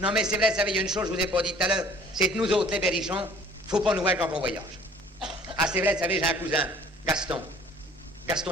Non, mais c'est vrai, vous savez, il y a une chose que je vous ai pas dit tout à l'heure, c'est que nous autres, les berrichons, faut pas nous voir quand on voyage. Ah, c'est vrai, vous savez, j'ai un cousin, Gaston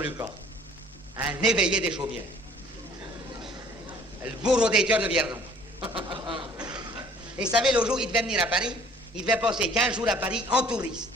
Lucas, un éveillé des chaumières. Le bourreau des cœurs de Vierdon. Et vous savez, l'autre jour, il devait venir à Paris, il devait passer 15 jours à Paris en touriste.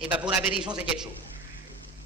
Et bien, pour un berrichon, c'est quelque chose.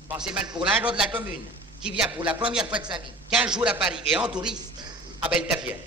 Pensez mal pour l'un de la commune, qui vient pour la première fois de sa vie, 15 jours à Paris et en touriste, ah ben, il était fier.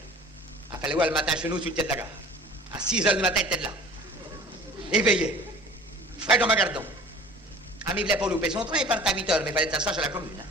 Il fallait voir le matin chez nous sur le quai de la gare. À 6 heures du matin, il était là. Éveillé. Frais comme un gardon. Ah, mais il voulait pas louper son train, il partait à 8 heures, mais il fallait être sage à la commune. Hein.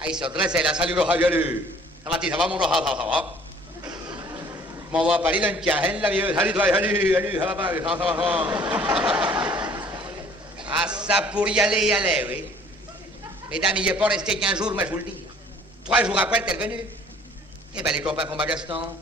Ah, il se dressait là, salut, salut. Ça va, mon gars, ça va. M'en va à Paris, là, une cahen, la vieille. Salut, toi, salut, ça va, ça va. Ah, ça, pour y aller, oui. Mesdames, il n'est pas resté 15 jours, moi, je vous le dis. 3 jours après, elle est revenue. Eh ben, les copains font Gaston.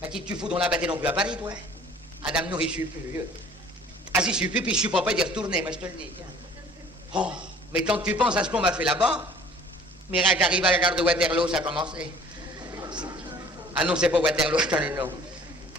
Ben, qui tu fous dans la bâtée non plus à Paris, toi? Madame, non, je suis plus. Ah, si je suis plus, puis je suis pas prêt d'y retourner, moi, je te le dis. Oh, mais quand tu penses à ce qu'on m'a fait là-bas, mais rien qu'arriver à la gare de Waterloo, ça a commencé. Ah non, c'est pas Waterloo, attendez, non.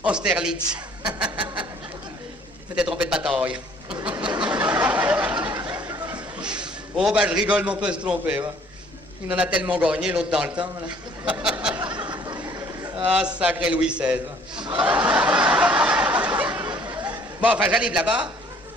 Austerlitz. Peut-être trompé de bataille. Oh, ben, je rigole, mais on peut se tromper, va. Il en a tellement gagné, l'autre dans le temps, là. Ah, sacré Louis XVI, va. Bon, enfin, j'arrive là-bas.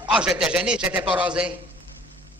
Ah, j'étais gêné, j'étais pas rasé.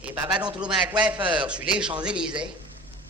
Et ben, va donc trouver un coiffeur sur les Champs-Élysées,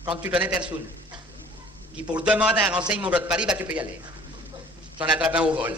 quand tu connais personne. Qui, pour demander un renseignement de Paris, ben, tu peux y aller. J'en attrape un au vol.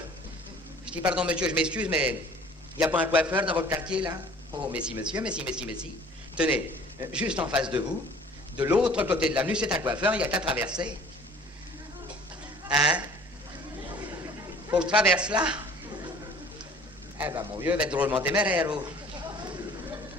Je dis, pardon, monsieur, je m'excuse, mais il n'y a pas un coiffeur dans votre quartier, là? Oh, mais si, monsieur, mais si. Tenez, juste en face de vous, de l'autre côté de l'avenue, c'est un coiffeur, il y a qu'à traverser. Hein? Faut que je traverse là? Eh ben, mon vieux, il va être drôlement téméraire, oh.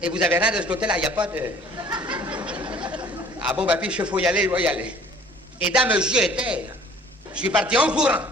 Et vous avez rien de ce côté-là, il n'y a pas de... Ah bon, bah, puis je faut y aller, je vais y aller. Et dame, j'y étais. Je suis parti en courant.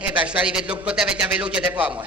Eh ben, je suis arrivé de l'autre côté avec un vélo qui n'était pas à moi.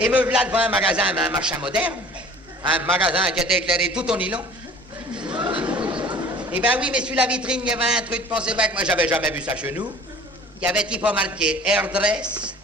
Et me voilà devant un magasin, un marchand moderne. Un magasin qui était éclairé tout en nylon. Eh ben oui, mais sur la vitrine, il y avait un truc, pensez pas que moi, j'avais jamais vu ça chez nous. Il y avait pas marqué Hairdress,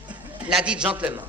l'a dit gentleman.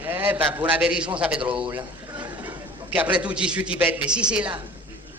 Eh ben, pour un berrichon, ça fait drôle. Puis après tout, j'y suis bête, mais si c'est là,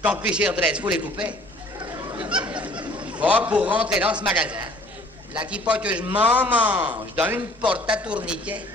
quand les Hairdress, faut les couper. Oh, pour rentrer dans ce magasin, la tipote que je m'en mange dans une porte à tourniquet.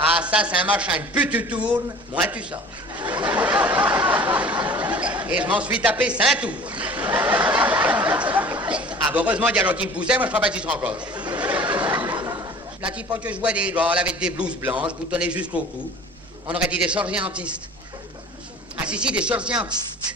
Ah, ça, c'est un machin, plus tu tournes, moins tu sors. Et je m'en suis tapé 5 tours. Ah, bah, heureusement, il y a gens qui me poussaient, moi, je ne sais pas s'ils seront encore. La tipote que je vois des gars avec des blouses blanches, boutonnées jusqu'au cou. On aurait dit des chirurgientistes. Ah, si, des chirurgientistes.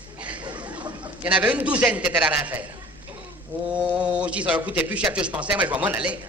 Il y en avait une douzaine qui étaient là à rien faire. Oh, si ça leur coûtait plus cher que je pensais, moi, je vois m'en aller.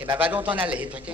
Eh ben, va donc t'en aller, truc.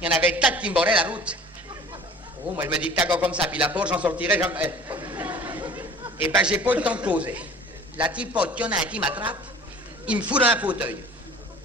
Il y en avait 4 qui me bordaient la route. Oh, moi, je me dis que t'as un gars comme ça, puis la porte, j'en sortirai jamais. Eh ben, j'ai pas le temps de causer. La tipote, il y en a un qui m'attrape, il me fout dans un fauteuil.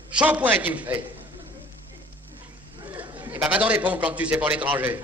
Shampoing qui me fait. Eh ben, va dans les pompes quand tu sais pas l'étranger.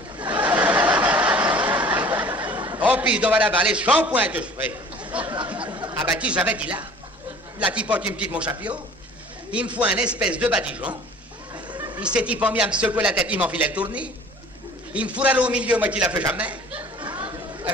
Oh, puis je dois là-bas, les shampoings que je fais. Ah ben, qui j'avais dit là? La tipote, il me pique mon chapeau. Il me fout un espèce de badigeon. Il s'est pas mis à me secouer la tête, il m'enfilait le tournis. Il me fout là au milieu, moi qui l'a fait jamais.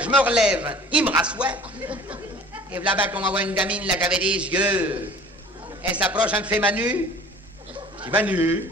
Je me relève, il me rassoit. Et là-bas, qu'on voit une gamine là qui avait des yeux. Elle s'approche, elle me fait Manu. Je dis Manu.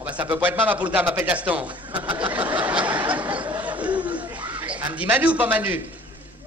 Oh ben ça peut pas être maman pour le temps, elle m'appelle Gaston. Elle me dit Manu ou pas Manu?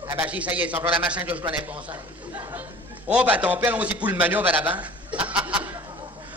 Ah ben je dis ça y est, c'est encore la machin que je connais pas ça. Oh ben tant pis, allons-y pour le Manu, on va là-bas.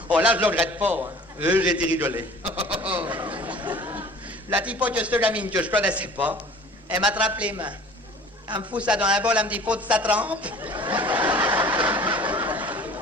Oh là je le regrette pas, hein. J'ai été rigolé. La tipote de cette gamine que je connaissais pas, elle m'attrape les mains. Elle me fout ça dans un bol, elle me dit faut que ça trempe.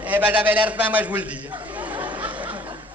Eh ben j'avais l'air fin, moi je vous le dis.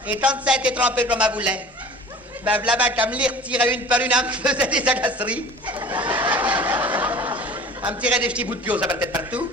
Et quand ça a été trempé comme elle voulait, ben là-bas qu'elle me les retirait une par une, elle me faisait des agaceries. Elle me tirait des petits bouts de piau, ça partait de partout.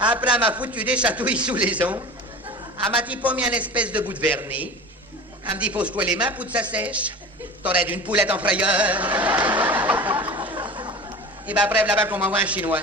Après elle m'a foutu des chatouilles sous les ongles. Elle m'a dit pas mis un espèce de bout de vernis. Elle me dit faut secouer les mains pour que ça sèche. T'aurais d'une poulette en frayeur. Et ben après là-bas qu'on m'envoie un chinois.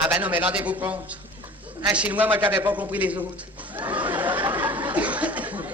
Ah ben non, mais rendez-vous compte. Un Chinois, moi, j'avais pas compris les autres.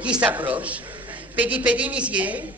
Qui s'approche. Pédi, monsieur.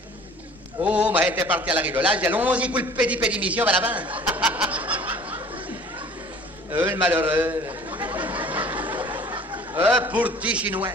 Oh, moi, j'étais parti à la rigolade. J'ai dit, allons-y, coup le pédi, monsieur, on va là-bas. Le malheureux. Pour petit Chinois.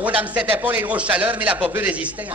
Oh, dame, c'était pas les grosses chaleurs, mais il a pas pu résister. Hein.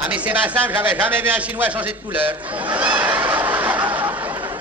Ah, mais c'est bien simple, j'avais jamais vu un Chinois changer de couleur.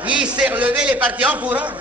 Il s'est relevé, il est parti en courant.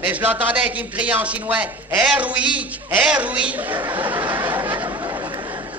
Mais je l'entendais qui me criait en chinois, « oui, oui. »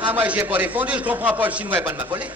Ah, moi, j'y ai pas répondu, je comprends pas le chinois, pas de m'affoler.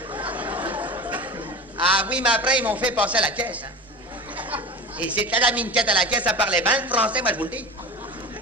Ah oui, mais après, ils m'ont fait passer à la caisse. Hein. Et c'était la minquette à la caisse, ça parlait bien le français, moi, je vous le dis.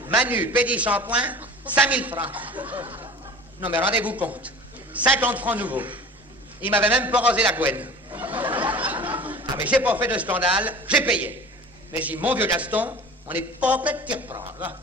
Manu, pédi, shampoing, 5000 francs. Non, mais rendez-vous compte. 50 francs nouveaux. Il m'avait même pas rasé la couenne. Ah, mais j'ai pas fait de scandale, j'ai payé. Mais j'ai dit, mon vieux Gaston, on n'est pas prêt de t'y reprendre. Hein.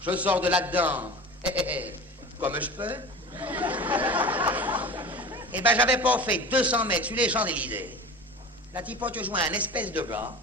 Je sors de là-dedans. Comme je peux. Eh ben, j'avais pas fait 200 mètres sur les Champs-Élysées. La typote a joué un espèce de gars.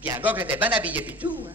Puis un gars qui était bien habillé puis tout. Hein.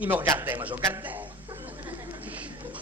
Il me regardait, moi je regardais.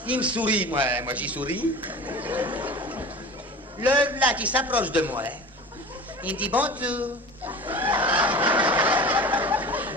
Il me sourit, moi j'y souris. Le là qui s'approche de moi, il me dit bonjour.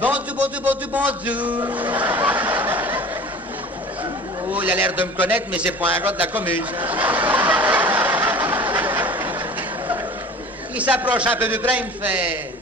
Bonjour. Oh, il a l'air de me connaître, mais c'est pas un gars de la commune. Il s'approche un peu plus près, il me fait...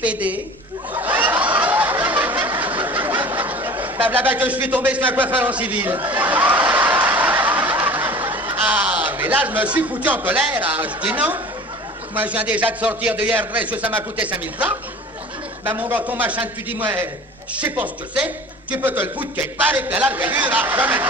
Pédé. Bah, là-bas que je suis tombé sur un coiffeur en civil. Ah, mais là, je me suis foutu en colère. Hein. Je dis non. Moi, je viens déjà de sortir de hairdresser, ça m'a coûté 5000 francs. Ben, mon gars, ton machin, tu dis, moi, je sais pas ce que c'est. Tu peux te le foutre quelque part et puis là, le gars, jamais de